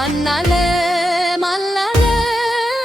ማናለ ማናለ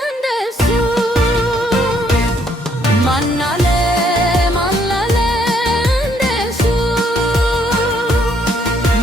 እንደሱ ማናለ ማናለ እንደሱ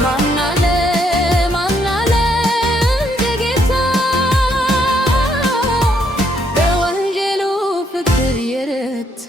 ማናለ ማናለ እንደ ጌታ በወንጌሉ ፍቅር የረታ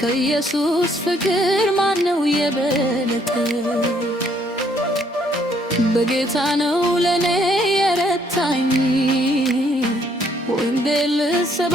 ከኢየሱስ ፍቅር ማነው የበለጠ? በጌታ ነው ለኔ የረታኝ ወንጌል ልሰብክ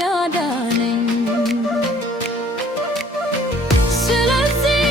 ያዳነኝ። ስለዚህ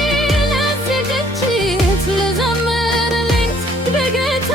ለዚህ ትችት ልዘምርልኝ በጌታ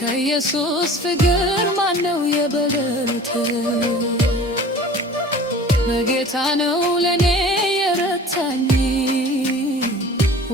ከኢየሱስ ፍቅር ማነው የበለጠ? በጌታ ነው ለኔ የረታኝ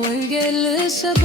ወንጌል ልሰብክ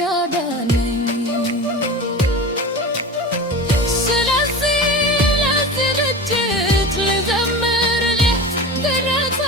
ያዳነኝ። ስለዚህ ለዚህ ትችት ልዘምርልኝ በጌታ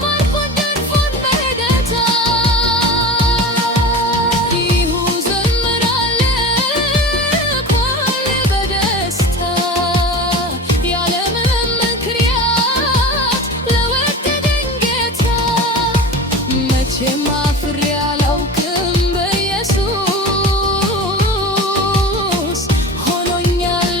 ሆኖኛል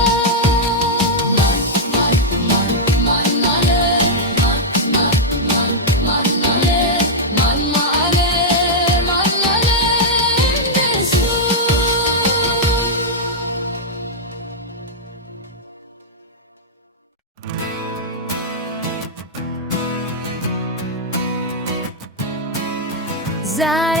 ዛሬ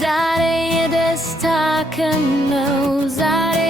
ዛሬ የደስታ ቀን ነው ዛሬ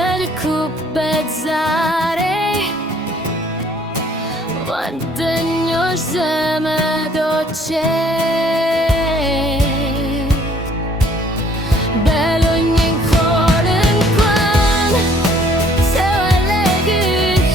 የተወለድኩበት ዛሬ ጓደኞች ዘመዶቼ በሉኝ እንኳን ተወለድክ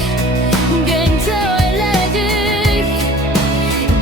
ግን ተወለድክ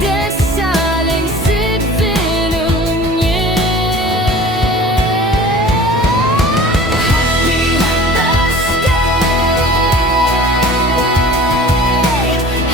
ደስ አለኝ ስትሉኝ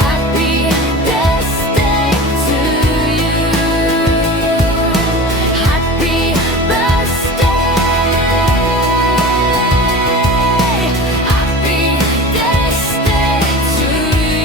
Happy birthday to you Happy birthday Happy birthday to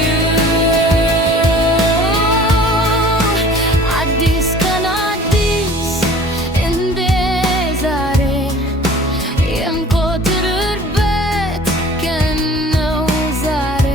you አዲስ ቀን አዲስ እንደ ዛሬ የምቆጥርበት ቀን ነው ዛሬ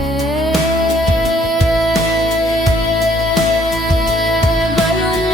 በሉኝ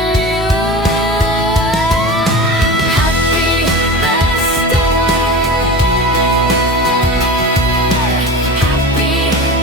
Happy birthday Happy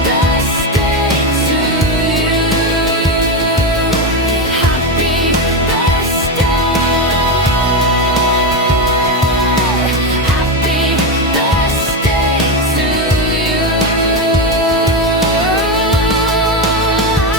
birthday to you Happy birthday Happy birthday to you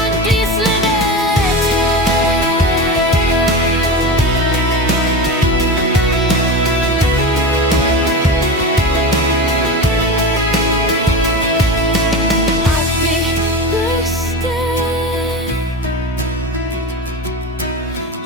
አዲስ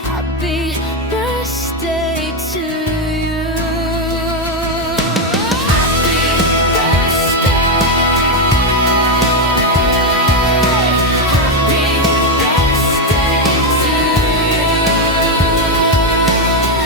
Happy birthday to you Happy birthday Happy birthday to you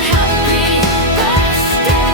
Happy birthday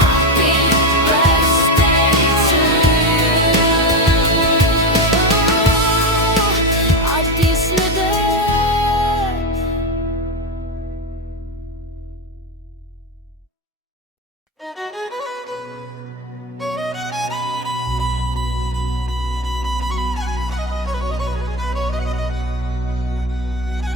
Happy birthday to you አዲስ ልደት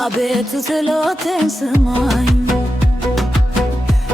አቤቱ ጸሎቴን ስማኝ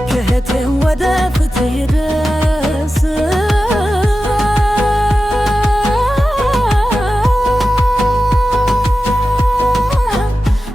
ከእህቴም ወደ ፊትህ ድረስ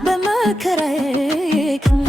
በመከራዬ ቀን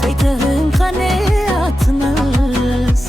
ፊትህን ከኔ አትመልስ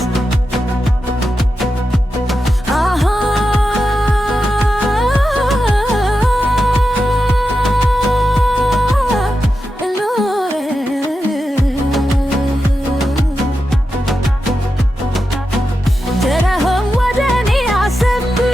ደረህም ወደ እኔ አሰብክኝ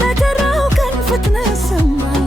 በጠራው ቀን ፍጥነት ሰማኝ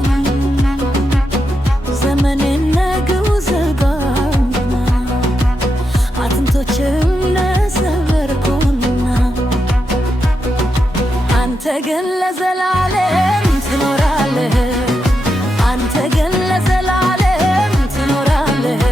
ዘመኔን ነገው ዘጋና አጥንቶችም ነሰበርኩና አንተ ግን ለዘላለም ትኖራለህ አንተ ግን ለዘላለም ትኖራለህ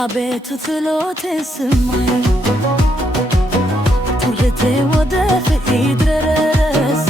አቤቱ ጸሎቴን ስማኝ ትውልዴ ወደ ፊት ይድረስ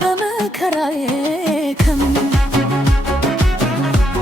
በመከራዬ ቀን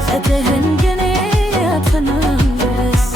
ፊትህን ግን አትመልስ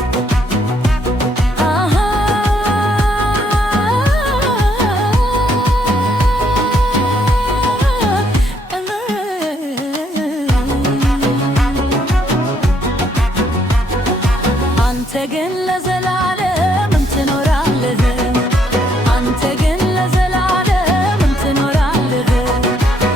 አንተ ግን ለዘላለም ትኖራለህ አንተ ግን ለዘላለም ትኖራለህ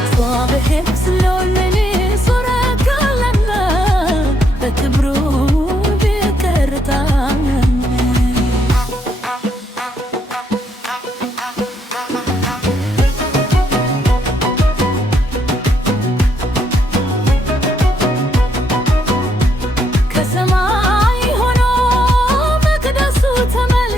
እግዚአብሔር ስለሆንልኝ ሱረካለ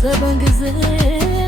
ባሰበ ጊዜ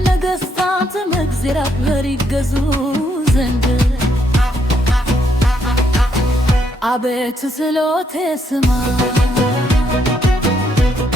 ነገሥታትም እግዚአብሔር ይገዙ ዘንድ አቤቱ ጸሎቴ ስማ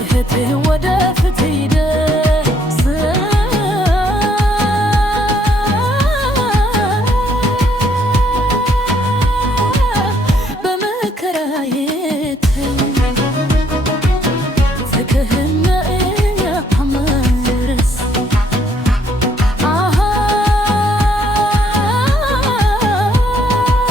እህቴ ወደፊት ሂደስ በመከራዬ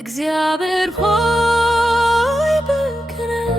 እግዚአብሔር ሆይ ድንቅ ነህ፣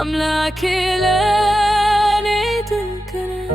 አምላኬ ለኔ ድንቅ ነህ።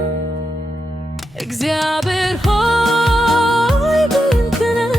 እግዚአብሔር ሆይ ድንቅ ነህ፣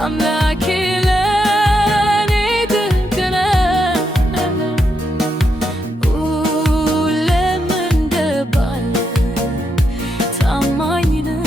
አምላኬ ለኔ ድንቅ ነህ። ሁሌም እንደ ባለ ታማኝ ነህ።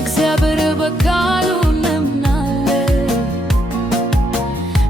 እግዚአብሔር በቃሉ እናምናለን፣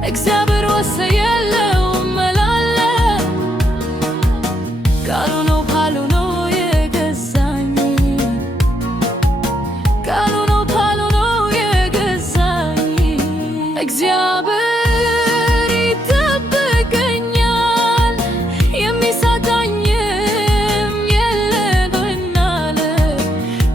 እግዚአብሔር ወሰን የለውም እላለን። ቃሉ ነው ቃሉ ነው የገዛኝ፣ ቃሉ ነው ቃሉ ነው የገዛኝ። እግዚአብሔር ይጠብቀኛል የሚሳታኝም የለምና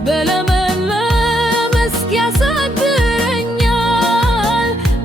በለመለመ መስክ ያሳድረኛል፣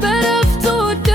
በዕረፍቱ ወዶ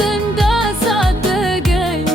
ዘንድ አሳደገኝ።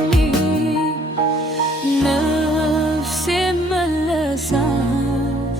ነፍሴ መለሳት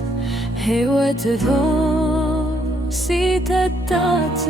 ሕይወት ሲጠጣት።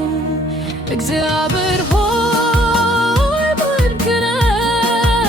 እግዚአብሔር ሆይ ድንቅ ነህ፣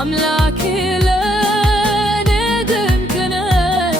አምላኬ ለኔ ድንቅ ነህ።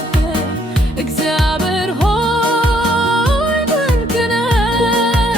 እግዚአብሔር ሆይ ድንቅ ነህ፣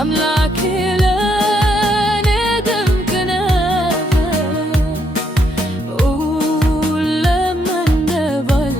አምላኬ ለኔ ድንቅ ነህ። ሁሌም እንደ ባለ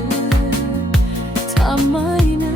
ታማኝ ነህ።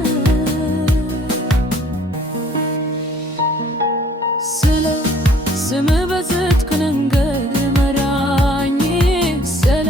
ስለ ስምህ በጽድቅ መንገድ ምራኝ፣ ስለ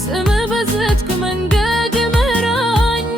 ስምህ በጽድቅ መንገድ ምራኝ።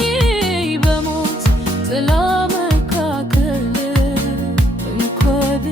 በሞት ጥላ መካከል እንኳን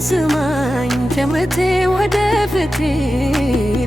ስማኝ ከምቴ ወደፊት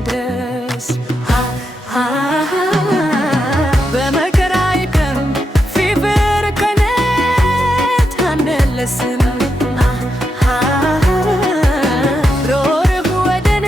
ድረስ በመከራዬ ቀን ፊብር ከኔት አንደለስም ሮርህ ወደኔ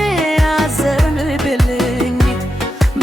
አዘንብልኝ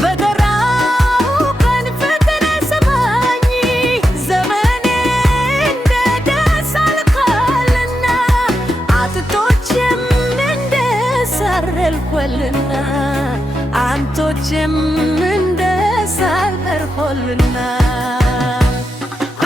በጠራሁ ቀን ፈጥነህ ስማኝ ዘመኔ እንደ ደስ አልቋልና አጥንቶቼም እንደ ሣር ደርቋልና አንቶቼም እንደ ሣር ደርቋልና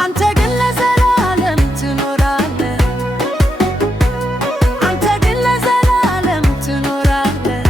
አንተ ግን ለዘላለም ትኖራለህ አንተ ግን ለዘላለም ትኖራለህ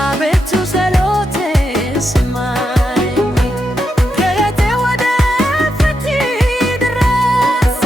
አቤቱ ጸሎቴ ስማኝ ከየት ወደፊት ድረስ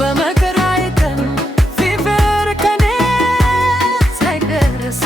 በመከራዬ ቀን ፊብር ከኔ ሳይደርስ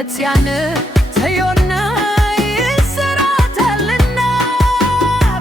ለትያን ተዮና ይሰራታልና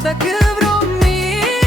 በክብሩም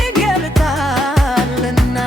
ይገልጣልና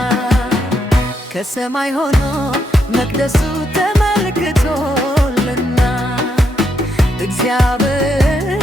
ከሰማይ ሆኖ መቅደሱ ተመልክቶልና እግዚአብሔር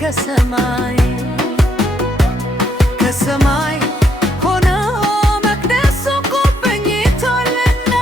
ከሰማይ ሆኖ መቅደሱ ጎብኝቶልና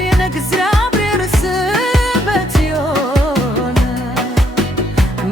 የእግዚአብሔር ስበት የሆነ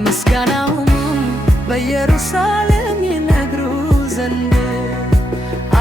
ምስጋናውም በኢየሩሳሌም ይነግሩ ዘንድ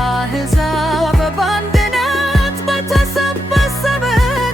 አሕዛብ በአንድነት በተሰበሰበ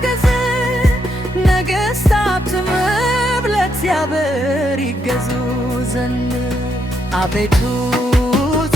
ጊዜ ነገሥታትም ለእግዚአብሔር ይገዙ ዘንድ አቤቱ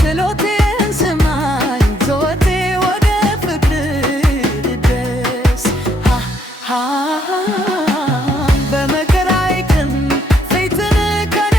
ጸሎቴን ስማኝ ዘወትር ወደ ፍቅርህ ልድረስ በመከራዬ ቀን ፊትህን ከእኔ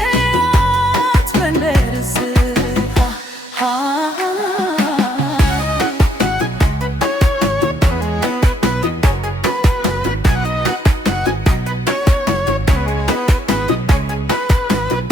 አትመልስ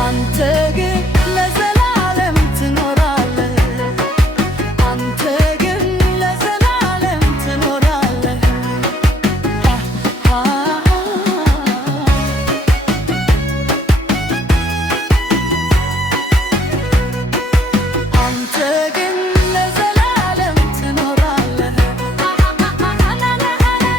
አንተ ግን ለዘላለም ትኖራለህ አንተ ግን ለዘላለም ትኖራለህ አንተ ግን ለዘላለም ትኖራለህ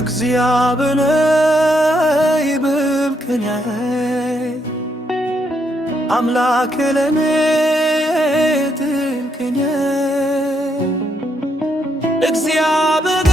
እግዚአብሔር ይብልክኛዬ አምላክ ለኔ ትልክኛዬ እግዚአብሔር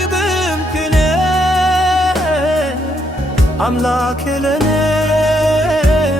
ይብልክኛዬ አምላክ ለኔ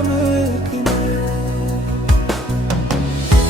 ምክኛዬ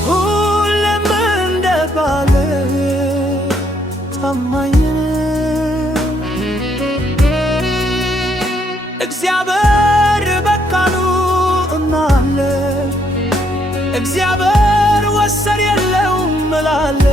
ሁሌም እንደ ባለ ታማኝ እግዚአብሔር በቃሉ እናለ እግዚአብሔር ወሰን የለውም እላለ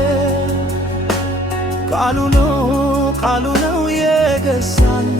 ቃሉ ነው የገዛኝ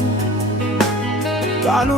ቃሉ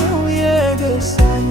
ነው የገዛኝ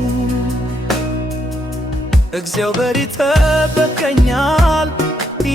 እግዚአብሔር ይጠብቀኛል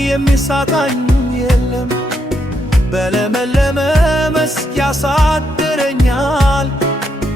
የሚሳጣኝ የለም በለመለመ መስክ ያሳድረኛል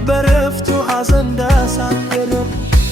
በረፍቱ ሐዘን እንዳሳደረው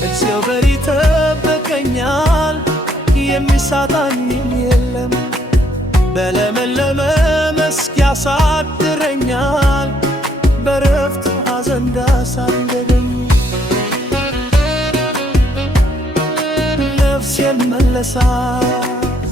እግዚአብሔር ይጠብቀኛል የሚሳጣኝ የለም በለመለመ መስክ ያሳድረኛል በረፍቱ ሐዘን እንዳሳደረኝ ነፍሴን መለሳት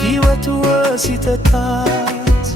ሕይወቱ ሲተካት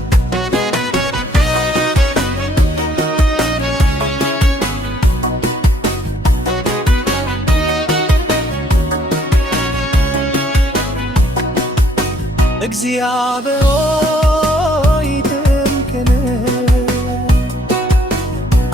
እግዚአብሔር ሆይ ድንቅን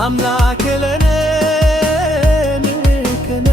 አምላክ ለኔ ንቅን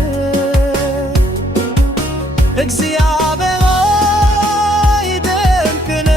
እግዚአብሔር ሆይ ድንቅን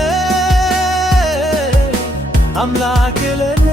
አምላክ ለኔ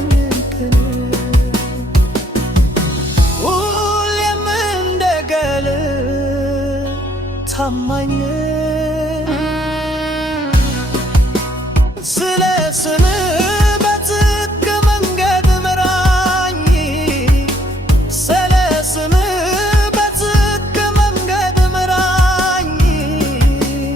ንቅን ሁሌም እንደገል ታማኝ ስለ ስምህ በጽድቅ መንገድ ምራኝ ስለ ስምህ በጽድቅ መንገድ ምራኝ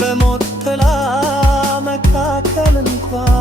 በሞት ጥላ መካከል እንኳን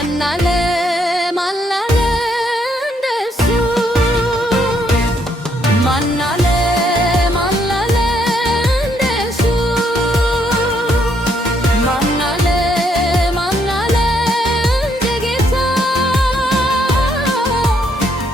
ማናለ ማናለ እንደሱ ማናለ ማናለ እንደሱ ማናለ ማናለ እንደ ጌታ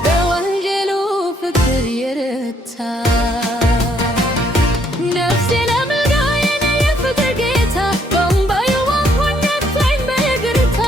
በወንጌሉ ፍቅር የረታ ነፍሴ ለምልጋዬን የፍቅር ጌታ በእምባዬ ዋንኳኝ በይቅርታ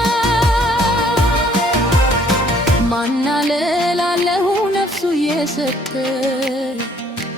ማናለ ላለሁ ነፍሱ የሰጠ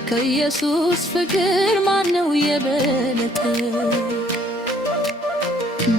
ከኢየሱስ ፍቅር ማነው የበለጠ?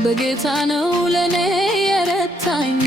በጌታ ነው ለኔ የረታኝ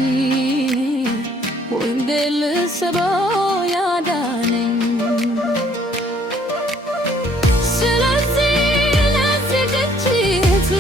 ወንጌል ልሰብክ ያዳነኝ። ስለዚህ ለዚህ ግጭት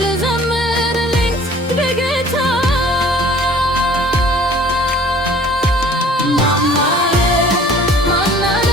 ልዘምርልኝ በጌታ ማናለ ማናለ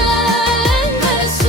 እንደሱ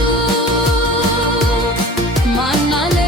ማናለ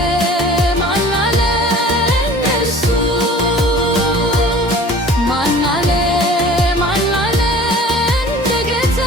ማናለ እንደሱ ማናለ ማናለ እንደ ጌታ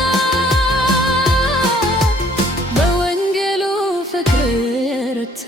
በወንጌሉ ፍቅር የረታ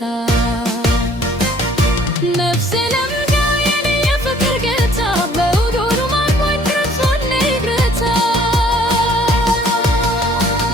ነፍሴ ለምልጋዬን የፍቅር ጌታ በውዱሩ ማርኮኝ ደርሶልኝ ይቅርታ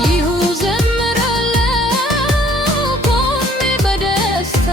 ይሁ ዘምራለሁ ቆሜ በደስታ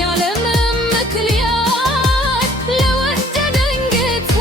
ያለምንም ምክንያት ለወደደኝ ጌታ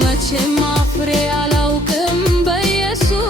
መቼም አፍሬ አላውቅም በኢየሱስ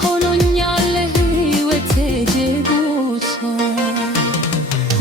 ሆኖኛል ሕይወቴ ጀጎሳ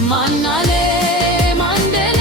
ማናለ ማንደለ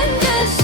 እንደሱ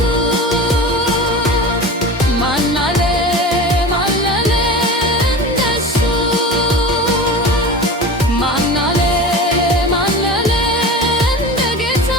ማናለ ማናለ እንደሱ ማናለ ማናለ እንደ ጌታ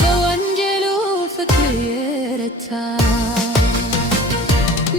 በወንጌሉ ፍቅር የረታ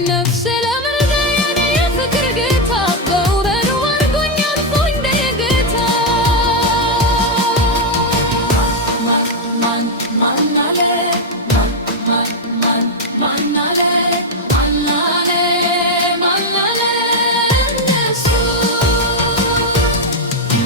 ነፍሴ ለምልጋዬን የፍቅር ጌታ በውበቱ አድርጎኝ አልፎኝ በይቅርታ ማናለ ማናለ ማናለ ማናለ እንደሱ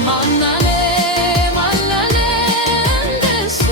ማናለ ማናለ እንደሱ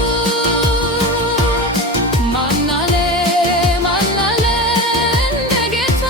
ማናለ ማናለ እንደ ጌታ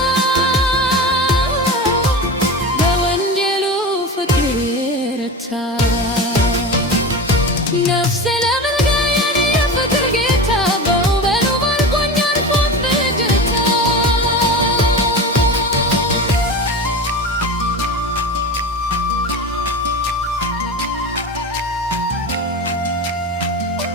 በወንጌሉ ፍቅር የረታ ነፍሴ ለምልጋዬን የፍቅር ጌታ በውበቱ ባርኮኝ አልፎኝ በይቅርታ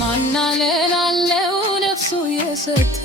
ማናለ ላለው ነፍሱ የሰጠ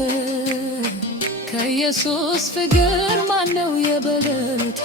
ከኢየሱስ ፍቅር ማነው የበለጠ?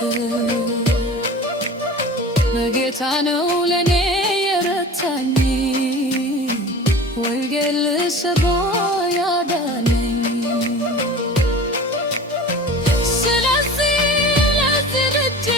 በጌታ ነው ለኔ የረታኝ ወንጌል ልሰብክ ያዳነኝ። ስለዚህ ለዚህ ድርጅት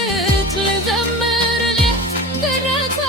ልዘምርልኝ በጌታ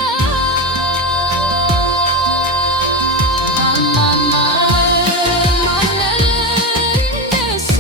ማናለ እንደሱ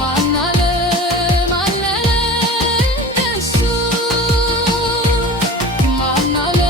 ማናለ ማናለ እንደሱ ማናለ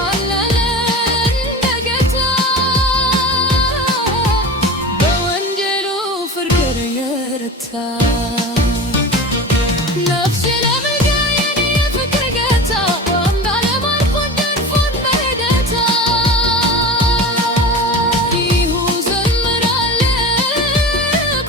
ማናለ እንደ ጌታ በወንጌሉ ፍቅር የረታ ነፍሴ ለምልጋዬን የፍቅር ጌታ በእምባዬ አልፎኝ በይቅርታ ይሁ ዘምራለሁ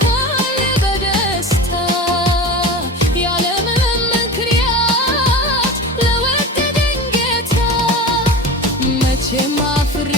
ቆሜ በደስታ ያለምንም ምክንያት ለወደደኝ ጌታ መቼም አፍሬ